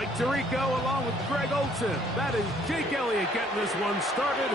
Mike Tirico along with Greg Olson. That is Jake Elliott getting this one started.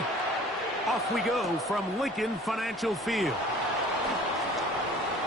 Off we go from Lincoln Financial Field.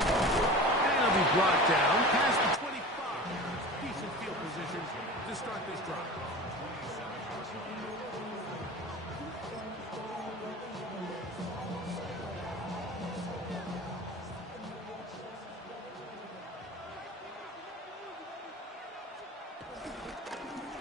And he'll be brought down past the 25. Decent field position to start this drive.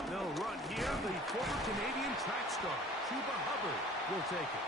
They'll run here. The former Canadian track star, Chuba Hubbard, will take it.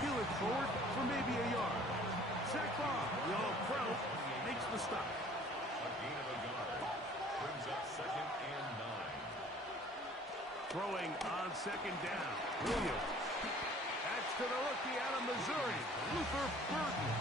He'll it forward for maybe a yard. Zach Baum, the All-Pro, makes the stop. A gain of a yard. Brings up 2nd and 9. Throwing on 2nd down. Williams. That's to the rookie out of Missouri, Luther Burden.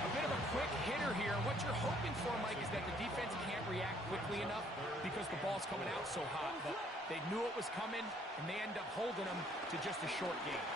A bit of a quick hitter here. What you're hoping for, Mike, is that the defense can't react quickly enough because the ball's coming out so hot. But they knew it was coming, and they end up holding them to just a short gain.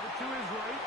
Out to his right.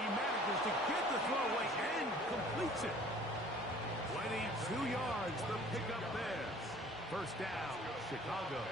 He manages to get the throw away and completes it. 22 yards, the pickup there. First down, Chicago.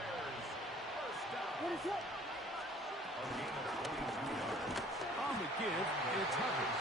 On the give, it's Hubbard.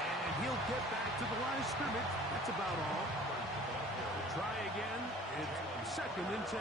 And he'll get back to the line of scrimmage. That's about all. Try again. It's 2nd and 10.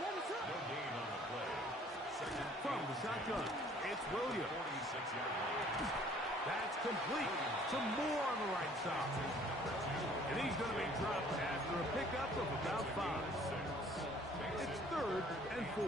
No gain on the play. From the shotgun, it's Williams. 46-yard line. That's complete. Some more on the right side. And he's going to be dropped after a pickup of about 5. It's 3rd and 4.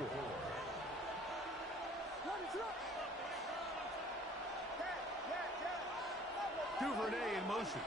Duvernay in motion.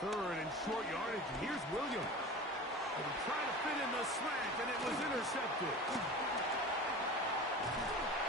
3rd and short yardage. And here's Williams. Trying to fit in the slant, and it was intercepted.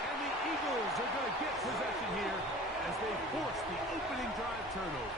And the Eagles are going to get possession here as they force the opening drive turnover.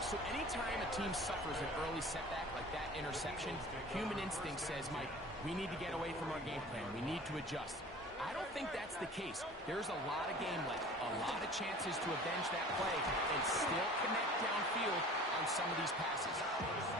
So anytime a team suffers an early setback like that interception, human instinct says, Mike, we need to get away from our game plan. We need to adjust. I don't think that's the case. There's a lot of game left, a lot of chances to avenge that play and still connect downfield on some of these passes.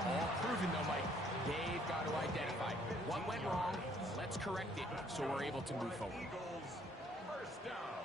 All proven, though, Mike. They've got to identify what went wrong. Let's correct it so we're able to move forward. Eagles, first down.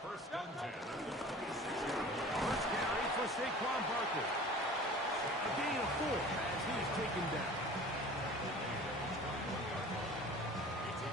First and 10. First carry for Saquon Barkley. A gain of 4 as he's taken down.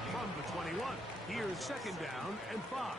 From the 21, here's 2nd down and 5.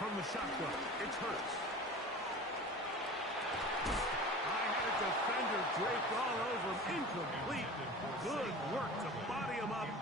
From the shotgun, it's Hurts. I had a defender draped all over him. Incomplete. Good work to body him up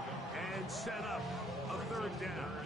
and set up a 3rd down.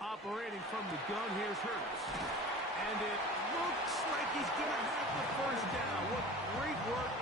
Operating from the gun, here's Hurts. And it looks like he's going to have the 1st down. What great work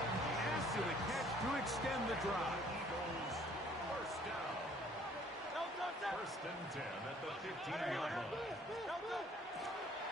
after the catch to extend the drive. Eagles, first down. First and 10 at the 15-yard line.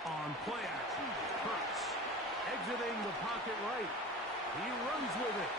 On play action, Hurts exiting the pocket right. He runs with it.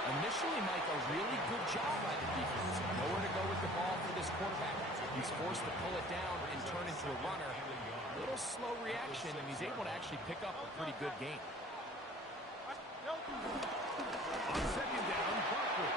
Initially, Mike, a really good job by the defense. Nowhere to go with the ball for this quarterback. He's forced to pull it down and turn into a runner. A little slow reaction, and he's able to actually pick up a pretty good gain. On 2nd down, Barkley.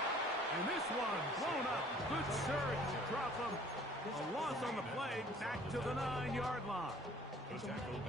And this one blown up. Good surge to drop him. A loss on the play, back to the 9-yard line.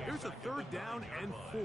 Here's a 3rd down and 4.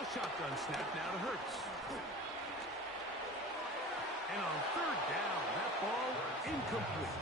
A shotgun snap now to Hurts. And on 3rd down, that ball incomplete.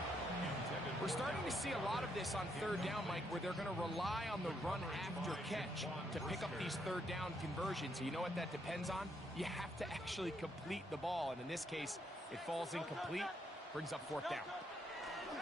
We're starting to see a lot of this on 3rd down, Mike, where they're going to rely on the run after catch to pick up these 3rd down conversions. You know what that depends on? You have to actually complete the ball, and in this case, it falls incomplete, brings up 4th down.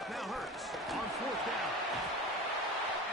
Now Hurts on 4th down.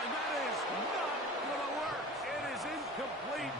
And that is not going to work. It is incomplete.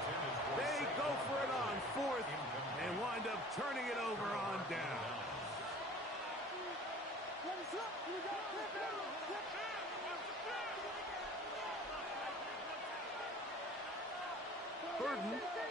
They go for it on 4th and wind up turning it over on down.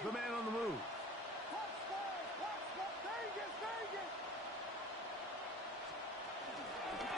the man on the move.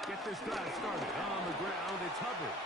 Get this drive started. On the ground, it's Hubbard.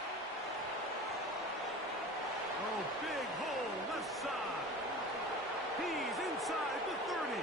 Oh, big hole, left side. He's inside the 30.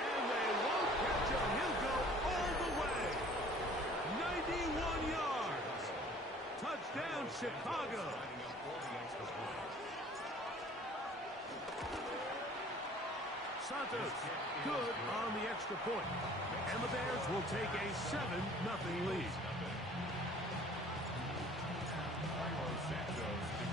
And they won't catch him. He'll go all the way. 91 yards. Touchdown, Chicago. Santos, good on the extra point. And the Bears will take a 7-0 lead.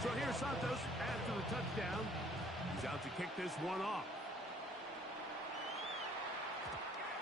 So here's Santos after the touchdown. He's out to kick this one off.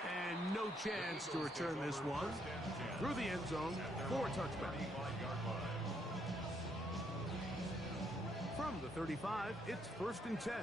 And no chance to return this one. Through the end zone for a touchback. From the 35, it's 1st and 10.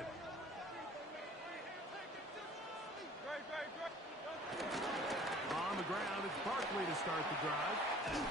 On the ground, it's Barkley to start the drive. And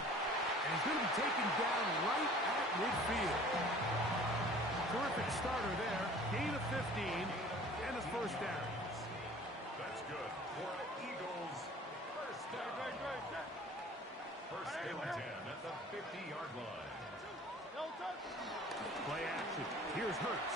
he's going to be taken down right at midfield. Terrific starter there. Gain of 15 and a first down. That's good for an Eagles first down. First and 10 at the 50-yard line. Play action. Here's Hurts.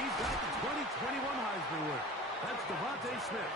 He's got the 2021 Heisman winner. That's Devontae Smith.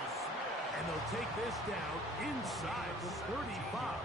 And they'll take this down inside the 35.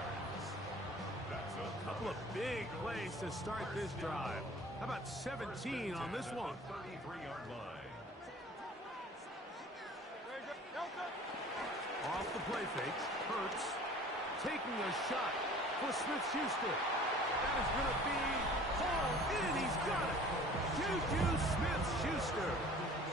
That's a Couple of big plays to start this drive. How about 17 on this one? 33-yard line. Off the play fake, Hurts taking a shot for Smith-Schuster. That is going to be hauled in. He's got it. Juju Smith-Schuster.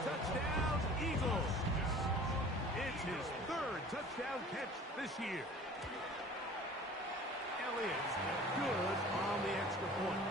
Touchdown, Eagles. It's his 3rd touchdown catch this year. Elliott, good on the extra point.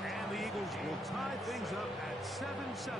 And the Eagles will tie things up at 7-7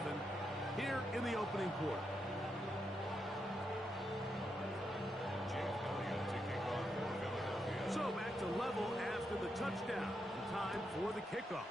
here in the opening quarter. So back to level after the touchdown. Time for the kickoff.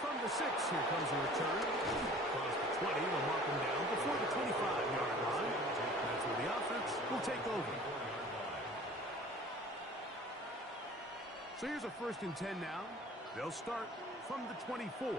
From the 6, here comes a return. Across the 20, they'll mark him down before the 25-yard line. That's where the offense will take over. So here's a 1st and 10 now. They'll start from the 24.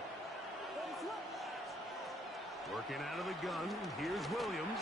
Working out of the gun, here's Williams.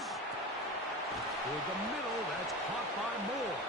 Toward the middle, that's caught by Moore.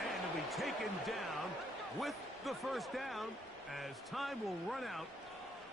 And he'll be taken down with the first down as time will run out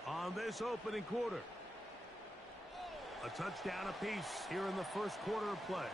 on this opening quarter. A touchdown apiece here in the first quarter of play.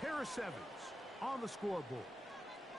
Pair of 7s on the scoreboard.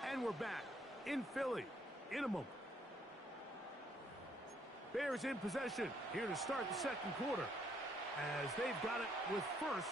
And we're back in Philly in a moment. Bears in possession here to start the second quarter as they've got it with 1st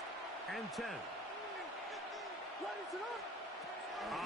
and 10.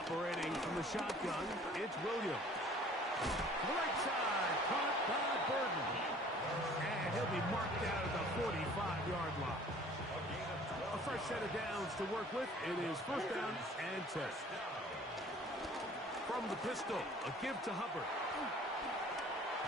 Operating from the shotgun, it's Williams. Right side, caught by Burton. And he'll be marked out at the 45-yard line. A fresh set of downs to work with. It is 1st down and 10. From the pistol, a give to Hubbard.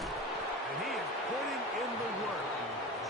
And he is putting in the work.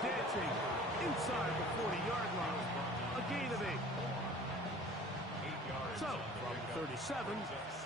Dancing inside the 40-yard line. A gain of 8. So, from 37,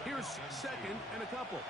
here's 2nd and a couple.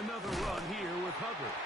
Another run here with Hubbard.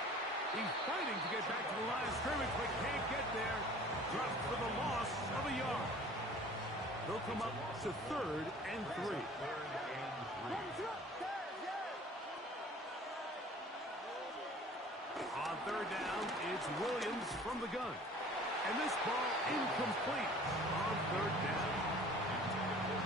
He's fighting to get back to the line of scrimmage, but can't get there. Dropped for the loss of a yard. They'll come up to 3rd and 3. On 3rd down, it's Williams from the gun. And this ball incomplete on 3rd down.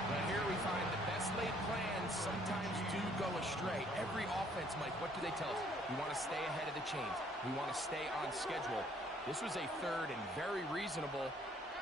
But here we find the best laid plans sometimes do go astray. Every offense, Mike, what do they tell us? We want to stay ahead of the chains. We want to stay on schedule. This was a 3rd and very reasonable.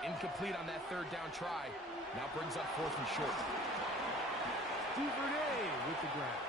Incomplete on that 3rd down try. Now brings up 4th and short. Duvernay with the grab.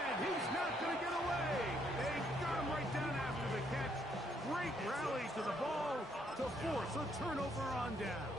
And he's not going to get away. They got him right down after the catch. Great rally to the ball to force a turnover on down.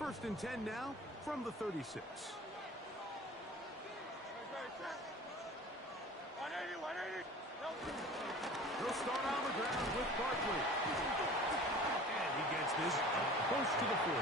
1st and 10 now from the 36. this up close to the 40.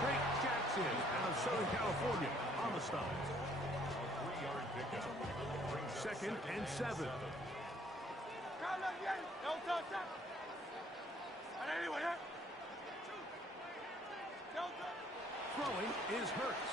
Drake Jackson out of Southern California on the stop. A 3-yard pickup. Second and 7. Throwing is Hurts.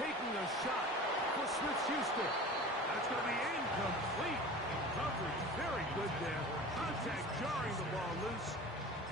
Taking a shot for Smith-Schuster. That's going to be incomplete. Coverage very good there. Contact jarring the ball loose.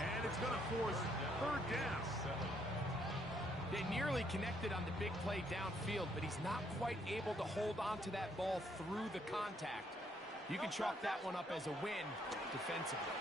And it's going to force third down. They nearly connected on the big play downfield, but he's not quite able to hold on to that ball through the contact. You can chalk that one up as a win defensively.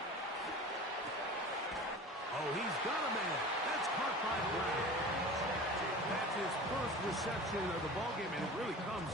Oh, he's got a man. That's caught by Brown. That's his first reception of the ballgame, and it really comes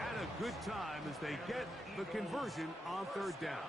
at a good time as they get the conversion on third down.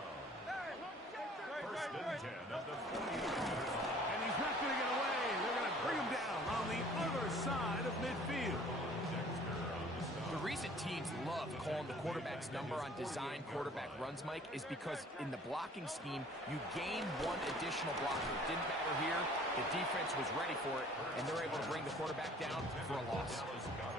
First and 10 at the 40. And he's not going to get away. They're going to bring him down on the other side of midfield. The reason teams love calling the quarterback's number on design quarterback runs, Mike, is because in the blocking scheme, you gain one additional blocker. Didn't matter here. The defense was ready for it, and they're able to bring the quarterback down for a loss.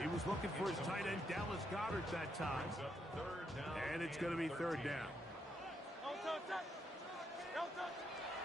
He was looking for his tight end, Dallas Goedert, that time. And it's going to be third down.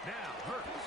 Now, Hurts.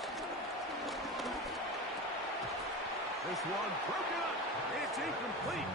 This one broken up. It's incomplete.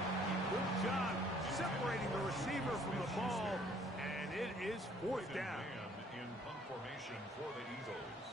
Good job separating the receiver from the ball, and it is fourth down. In punt formation for the Eagles.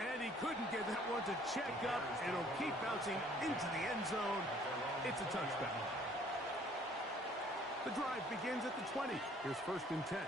And he couldn't get that one to check up, and it'll keep bouncing into the end zone. It's a touchback. The drive begins at the 20. Here's first and 10.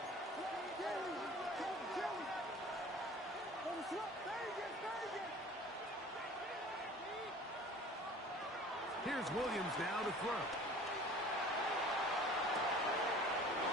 Here's Williams now to throw.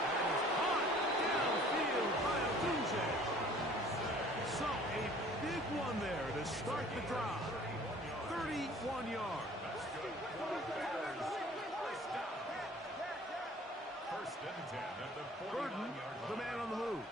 And it's caught downfield by Odunze. So a big one there to start the drive. 31 yards. First and 10 at the 49-yard Burton, line. the man on the move.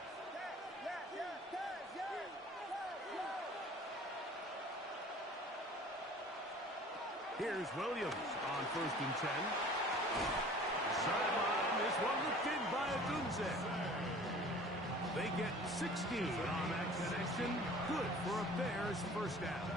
Here's Williams on first and 10. Sideline, this one looked in by Odunze. They get 16 on that connection. Good for a Bears first down.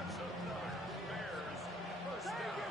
Bears, first down.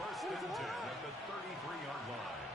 First and 10 at the 33-yard line.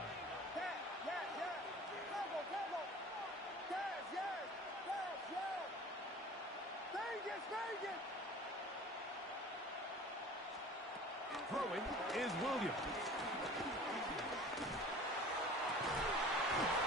Throwing is Williams.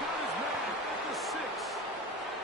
Got his man at the 6.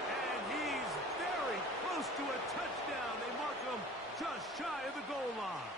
And he's very close to a touchdown. They mark him just shy of the goal line.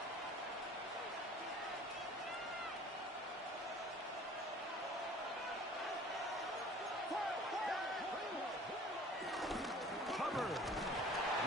Hubbard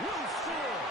will score.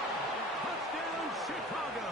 Touchdown, Chicago.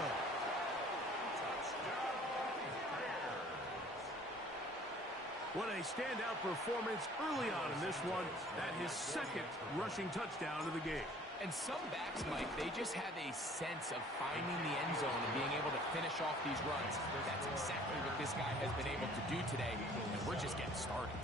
What a standout performance early on in this one. That his second rushing touchdown of the game. And some backs, Mike, they just have a sense of finding the end zone and being able to finish off these runs. That's exactly what this guy has been able to do today, and we're just getting started.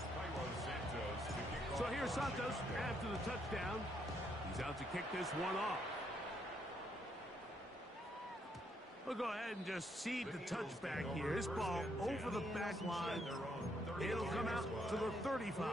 So here's Santos after the touchdown. He's out to kick this one off. We'll go ahead and just cede the touchback here. This ball over the back line. It'll come out to the 35.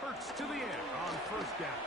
Hurts to the air on first down.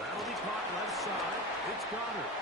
That'll be caught left side. It's Goedert.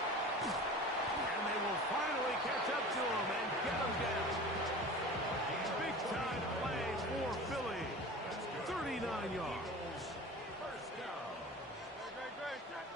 And they will finally catch up to him and get him down. Big time play for Philly. 39 yards.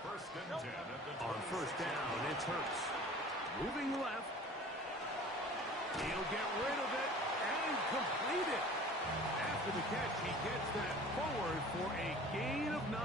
First and 10 at the On first down, it's Hurts. Moving left. He'll get rid of it and complete it. After the catch, he gets that forward for a gain of 9.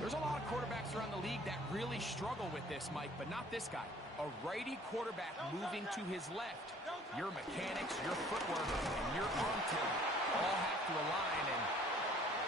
There's a lot of quarterbacks around the league that really struggle with this, Mike, but not this guy. A righty quarterback moving to his left. Your mechanics, your footwork, and your arm talent all have to align, and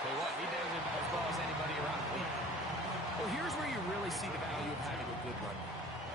tell you what, he does it as well as anybody around the league. Well, here's where you really see the value of having a good run.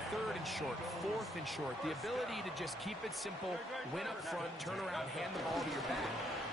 Third and short, fourth and short, the ability to just keep it simple, win up front, turn around, hand the ball to your back,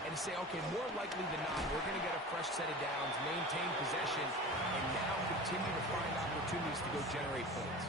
and say, okay, more likely than not, we're going to get a fresh set of downs, maintain possession, and now continue to find opportunities to go generate points.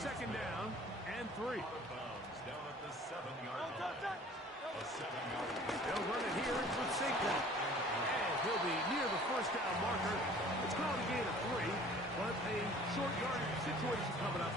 Second down and 3. Down at the 7-yard line. A 7-yard line. They'll run it here with Saquon. And he'll be near the first down marker. It's called a gain of 3, but a short yardage situation coming up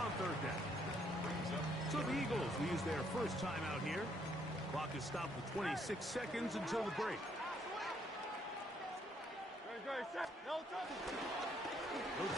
on third down. So the Eagles will use their first time out here. Clock is stopped with 26 seconds until the break. He'll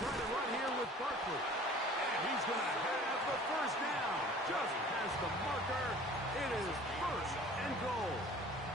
try to run here with Barkley. And he's going to have the first down. Just past the marker. It is first and goal.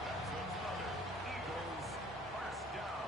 That's another Eagles first down.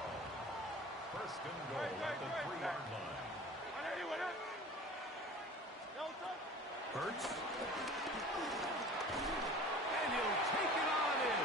First and goal at the 3-yard line. Hurts. And he'll take it on in.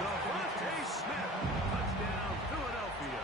DeVonta Smith. Touchdown, Philadelphia.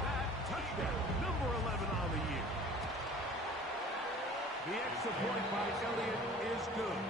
That touchdown, number 11 on the year. The extra point by Elliott is good.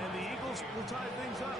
And the Eagles will tie things up.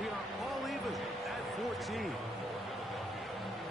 We are all even at 14.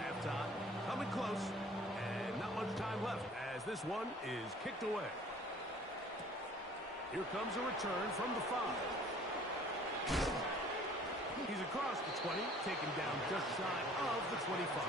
Halftime coming close. And not much time left as this one is kicked away. Here comes a return from the 5. He's across the 20, taken down just shy of the 25.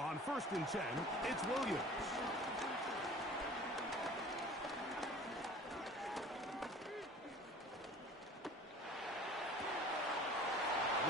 On first and 10, it's Williams.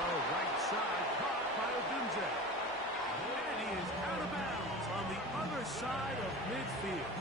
Right side, caught by Odunze. And he is out of bounds on the other side of midfield.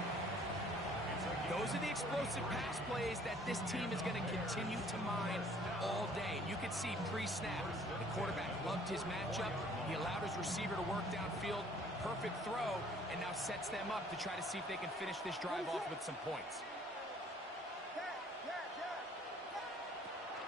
Those are the explosive pass plays that this team is going to continue to mine all day. You can see pre-snap, the quarterback loved his matchup. He allowed his receiver to work downfield. Perfect throw, and now sets them up to try to see if they can finish this drive off with some points.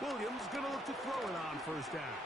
Williams going to look to throw it on first down.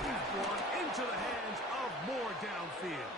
He's blown into the hands of Moore downfield.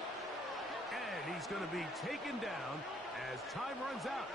And he's going to be taken down as time runs out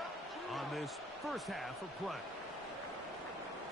on this first half of play.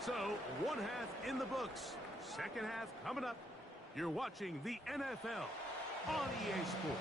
So, one half in the books. Second half coming up. You're watching the NFL on EA Sports.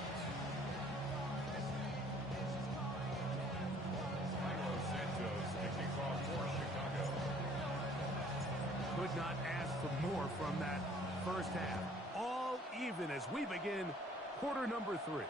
Could not ask for more from that first half. All even as we begin quarter number 3.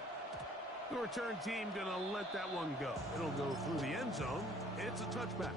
The return team going to let that one go. It'll go through the end zone. It's a touchback.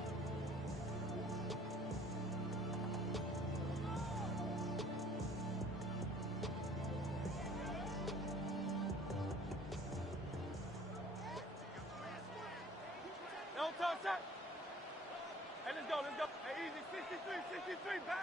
Hey, let's go. Hey, easy. 63, bang.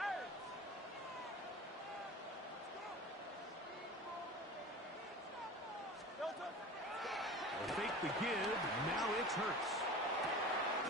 Hey. They'll fake the give. Now it's Hurts.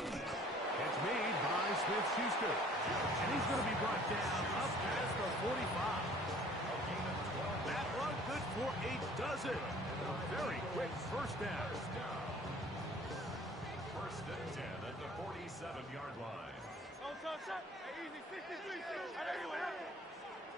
It's made by Smith-Schuster. And he's going to be brought down up past the 45. That run good for a dozen. And a very quick first down. First and 10 at the 47-yard line. Hey, easy. 63. I know you went out.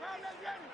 Round that game.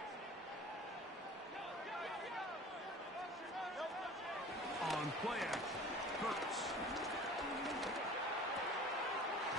On play action, Hurts.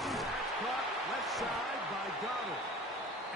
That's caught left side by Goddard.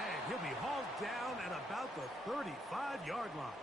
And he'll be hauled down at about the 35-yard line.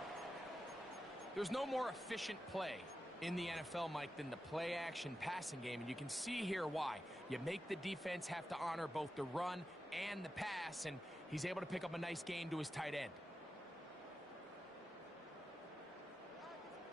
There's no more efficient play in the NFL, Mike, than the play-action passing game, and you can see here why. You make the defense have to honor both the run and the pass, and he's able to pick up a nice gain to his tight end.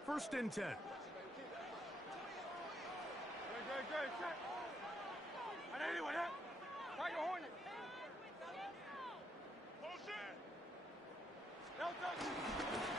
First and 10.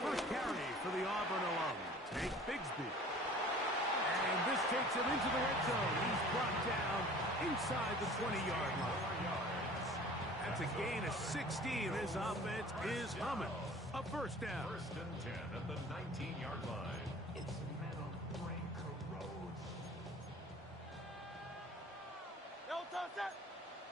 First carry for the Auburn alum, Tank Bigsby. And this takes him into the red zone. He's brought down inside the 20-yard line. That's a gain of 16. This offense is humming. A first down. First and 10 at the 19-yard line. Its metal brain corrodes.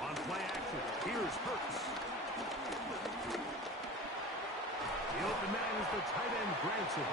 On play action, here's Hurts. The open man is the tight end Granson.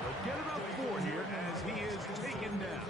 He'll get about 4 here as he is taken down.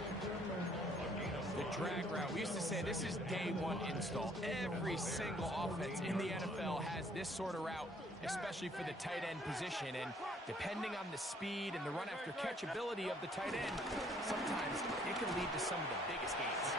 The drag route. We used to say this is day one install. Every single offense in the NFL has this sort of route, especially for the tight end position. And depending on the speed and the run after catch ability of the tight end, sometimes it can lead to some of the biggest gains.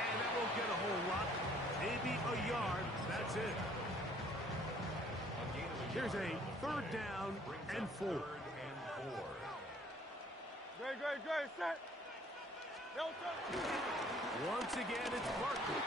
And that won't get a whole lot. Maybe a yard. That's it. Here's a third down and 4. Set. Once again, it's Barkley.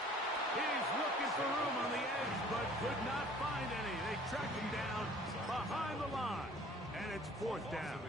He's looking for room on the edge, but could not find any. They track him down behind the line, and it's 4th down.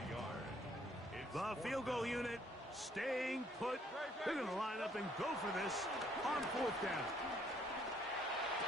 The field goal unit staying put. They're going to line up and go for this on 4th down.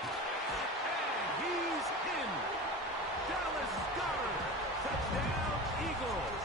And he's in. Dallas Goedert. Touchdown, Eagles.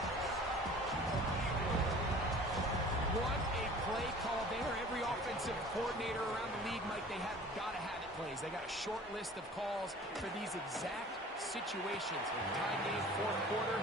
What a play call there. Every offensive coordinator around the league, Mike, they have got to have it plays. They got a short list of calls for these exact situations. Tie game, 4th quarter,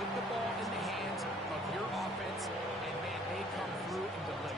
put the ball in the hands of your offense, and man, they come through and deliver.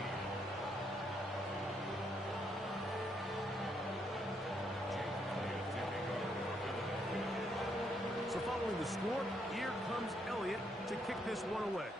So following the score, here comes Elliott to kick this one away.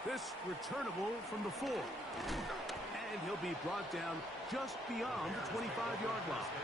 This returnable from the 4. And he'll be brought down just beyond the 25-yard line.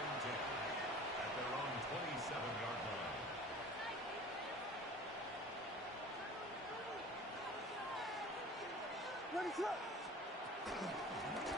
At their own 27-yard line.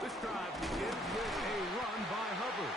This drive begins with a run by Hubbard.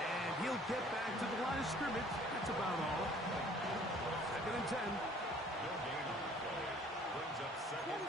And he'll get back to the line of scrimmage. That's about all. 2nd and 10. No gain on the play. Brings up 2nd and 10.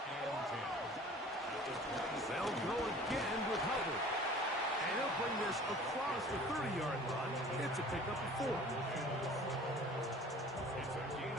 They'll go again with Hubbard. And he'll bring this across the 30-yard line. It's a pickup of 4.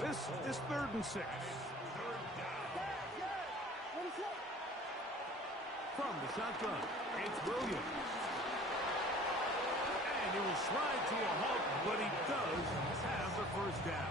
This is 3rd and 6. From the shotgun, it's Williams. And he will slide to a halt, but he does have the first down.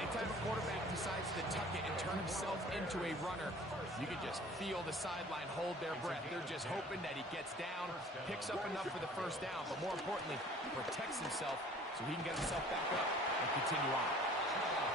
Anytime a quarterback decides to tuck it and turn himself into a runner, you can just feel the sideline hold their breath. They're just hoping that he gets down, picks up enough for the first down, but more importantly, protects himself so he can get himself back up and continue on.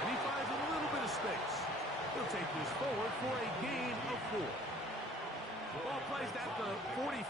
And he finds a little bit of space. He'll take this forward for a gain of 4. Ball placed at the 45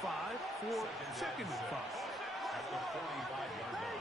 for 2nd and 5. At the 45-yard line.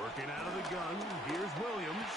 Working out of the gun, here's Williams.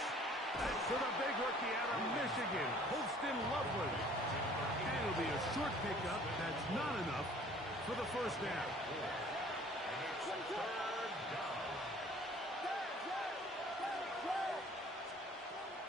That's to the big rookie out of Michigan, Holston Loveland. And it'll be a short pickup that's not enough for the first down.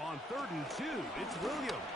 On 3rd and 2, it's Williams.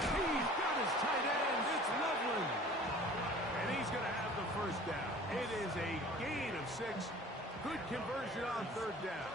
He's got his tight end. It's Loveland. And he's going to have the first down. It is a gain of 6. Good conversion on 3rd down.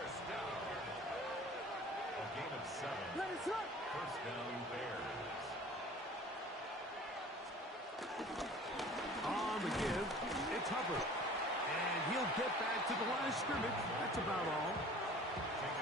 A gain of 7. First down, Bears. On the give, it's Hubbard. And he'll get back to the line of scrimmage. That's about all.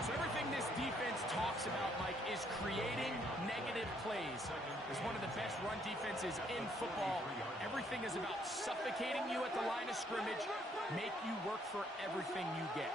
So everything this defense talks about, Mike, is creating negative plays. It's one of the best run defenses in football. Everything is about suffocating you at the line of scrimmage, make you work for everything you get.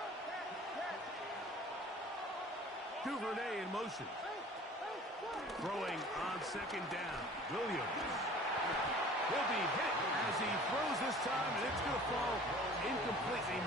Duvernay in motion. Throwing on 2nd down. Williams. He'll be hit as he throws this time, and it's going to fall incomplete. A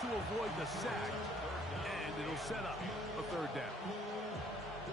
to avoid the sack, and it'll set up a third down.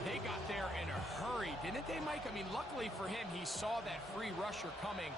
They got there in a hurry, didn't they, Mike? I mean, luckily for him, he saw that free rusher coming,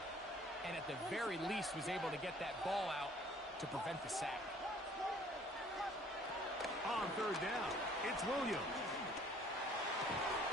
and at the very least was able to get that ball out to prevent the sack. On third down, it's Williams.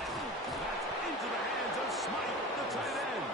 That's into the hands of Smythe, the tight end.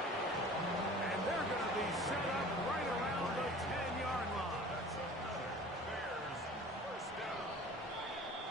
And they're going to be set up right around the 10-yard line. That's another Bears first down.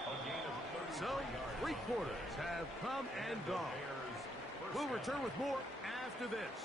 A gain of 33 So, yards. three quarters have come and gone. Bears first We'll down. return with more after this.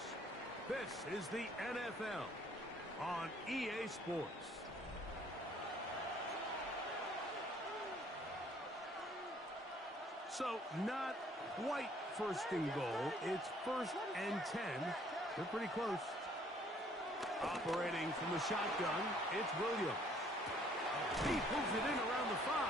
This is the NFL on EA Sports. So, not quite first and goal. It's 1st and 10. They're pretty close. Operating from the shotgun, it's Williams. He pulls it in around the 5.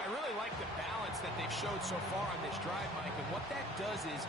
I really like the balance that they've showed so far on this drive, Mike, and what that does is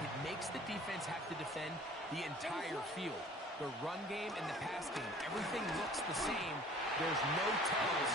it makes the defense have to defend the entire field. The run game and the pass game, everything looks the same. There's no tells,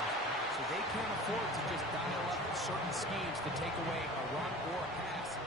so they can't afford to just dial up certain schemes to take away a run or a pass.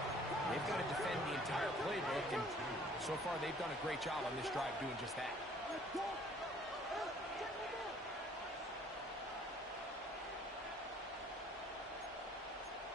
They've got to defend the entire playbook, and so far they've done a great job on this drive doing just that.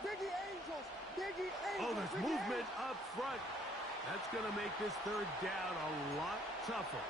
Biggie Angels! Biggie Angels! Oh, there's Biggie movement up front. That's going to make this third down a lot tougher.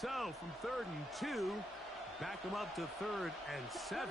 So, from 3rd and 2, back them up to 3rd and 7.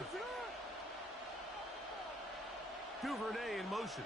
Duvernay in motion.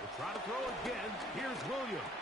They try to throw again. Here's Williams.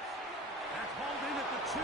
That's hauled in at the 2.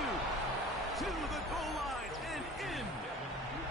To the goal line and in.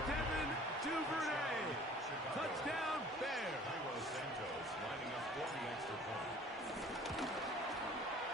Devin Duvernay. Touchdown, Bears. Carlos Santos lining up for the extra point.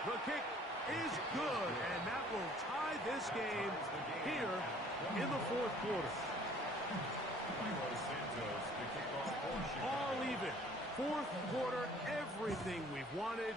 The kick is good, and that will tie this game here in the 4th quarter. Carlos Santos, the kickoff portion. All even. 4th quarter, everything we've wanted.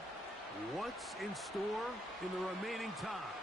What's in store in the remaining time?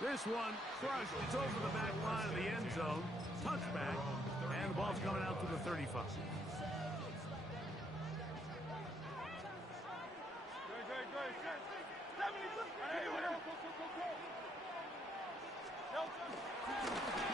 This one crushed. It's over the back line of the end zone. Touchback, and the ball's coming out to the 35.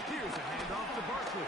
Here's a handoff to Barkley.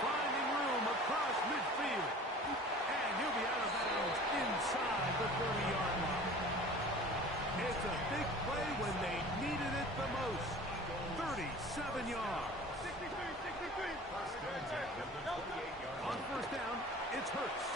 Finding room across midfield. And he'll be out of bounds inside the 30-yard line. It's a big play when they needed it the most. 37 yards. On first down, it's Hurts.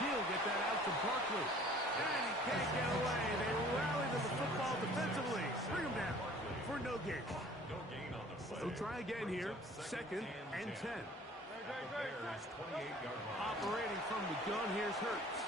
He'll get that out to Barkley. And he can't get away. They rally to the football defensively. Bring him down for no gain. No gain on the play. They'll try again here. 2nd and 10. Bears 28-yard line. Operating from the gun, here's Hurts.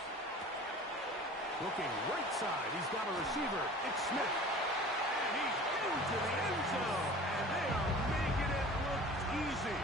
Looking right side, he's got a receiver. It's Smith. And he's into the end zone. And they are making it look easy.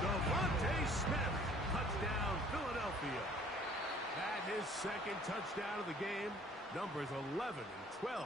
Devontae Smith, touchdown Philadelphia. At his 2nd touchdown of the game, numbers 11 and 12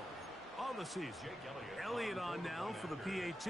on the season. Jake Elliott on now for the PAT.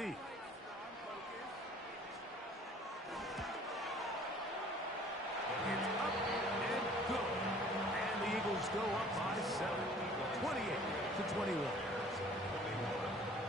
It's up and good. And the Eagles go up by 7, 28-21.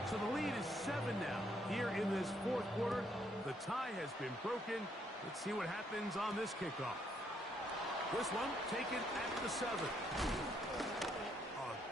So the lead is 7 now. Here in this 4th quarter, the tie has been broken. Let's see what happens on this kickoff. This one taken at the 7. A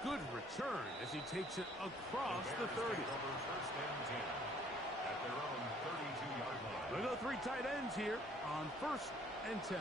good return as he takes it across the 30. First and 10 at their own 32-yard line. We'll go 3 tight ends here on 1st and 10.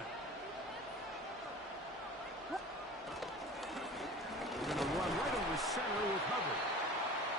We're going to run right over center with Hubbard.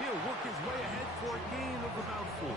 He'll work his way ahead for a gain of about 4.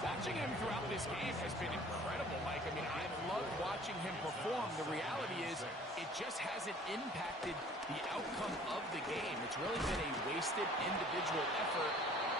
Watching him throughout this game has been incredible, Mike. I mean, I've loved watching him perform. The reality is it just hasn't impacted the outcome of the game. It's really been a wasted individual effort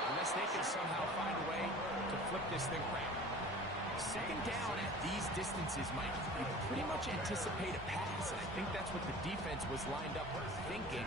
unless they can somehow find a way to flip this thing around. Second down at these distances, Mike, you pretty much anticipate a pass, and I think that's what the defense was lined up thinking.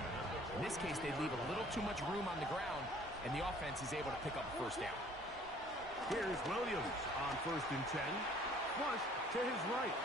In this case, they leave a little too much room on the ground, and the offense is able to pick up a first down. Here's Williams on 1st and 10. Flush to his right.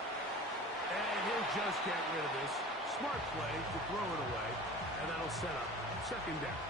And he'll just get rid of this. Smart play to throw it away, and that'll set up 2nd down.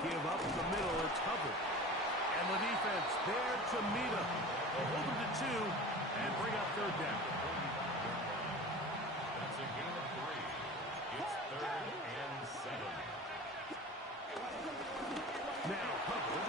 Give up the middle, it's Hubbard. And the defense there to meet him. They'll hold him to 2 and bring up 3rd down. That's a gain of 3. It's 3rd and 7. Now Hubbard.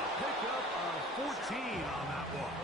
A pickup of 14 on that one.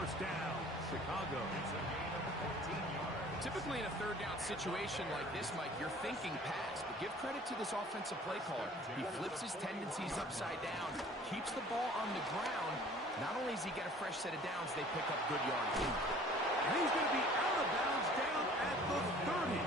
1st down, Chicago. It's a gain of 14 yards. Typically in a 3rd down situation like this, Mike, you're thinking pass, but give credit to this offensive play caller. He flips his tendencies upside down, keeps the ball on the ground. Not only does he get a fresh set of downs, they pick up good yardage. And he's going to be out of bounds down at the 30.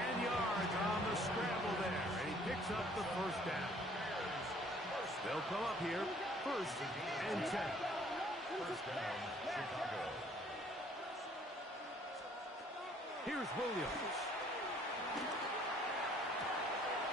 10 yards on the scramble there, and he picks up the 1st down. They'll come up here, 1st and 10. 1st down, Chicago. Here's Williams.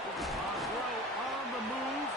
On throw, on the move,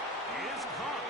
is caught.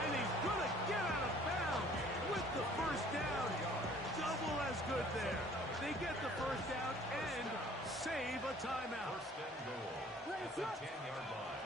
And he's going to get out of bounds with the 1st down. Double as good there. They get the 1st down and save a timeout. 1st and goal at the 10-yard line.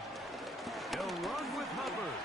He'll run with Hubbard.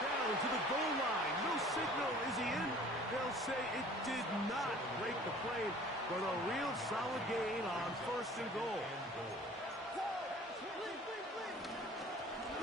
Down to the goal line. No signal. Is he in? They'll say it did not break the plane, but a real solid gain on 1st and goal.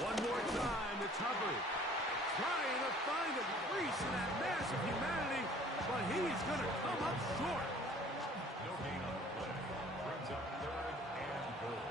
One more time, it's Hubbard. Trying to find a crease in that mass of humanity, but he's going to come up short. No gain on the play. Brings up 3rd and goal.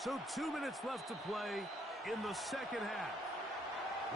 So 2 minutes left to play in the 2nd half.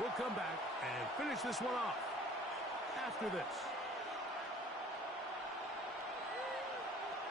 We'll come back and finish this one off after this.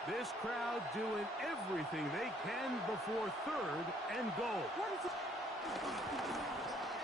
This crowd doing everything they can before 3rd and goal.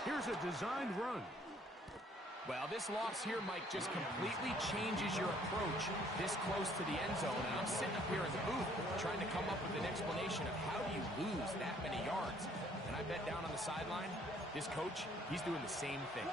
Here's a designed run. Well, this loss here, Mike, just completely changes your approach this close to the end zone. And I'm sitting up here in the booth trying to come up with an explanation of how do you lose that many yards. And I bet down on the sideline, this coach, he's doing the same thing.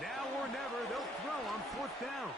Now or never, they'll throw on 4th down.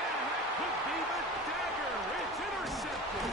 And that could be the dagger. It's intercepted.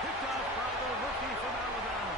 Picked off by the rookie from Alabama.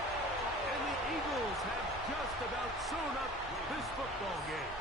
And the Eagles have just about sewn up this football game.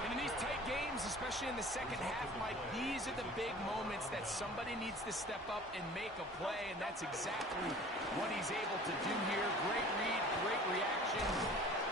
And in these tight games, especially in the 2nd half, Mike, these are the big moments that somebody needs to step up and make a play, and that's exactly what he's able to do here. Great read, great reaction,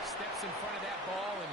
steps in front of that ball and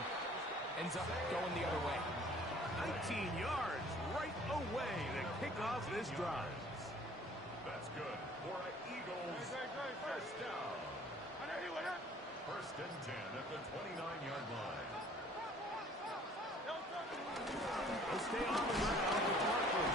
ends up going the other way. 19 yards right away to kick off this drive. That's good for an Eagles 1st down. 1st and 10 at the 29-yard line. He'll stay on the ground with Barkley.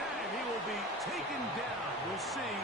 And he will be taken down. We'll see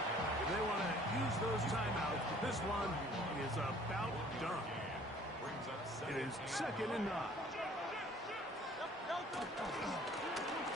if they want to use those timeouts. But this one is about done. Brings up It is 2nd and 9.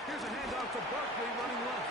Here's a handoff to Barkley running left.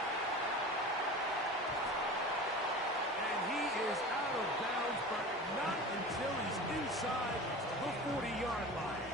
And he is out of bounds, but not until he's inside the 40-yard line.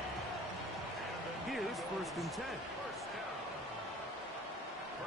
Here's 1st and 10.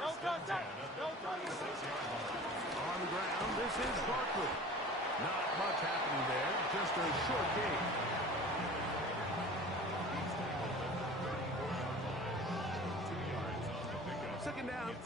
On the ground, this is Barkley. Not much happening there, just a short game. 2 yards on the pickup. 2nd down.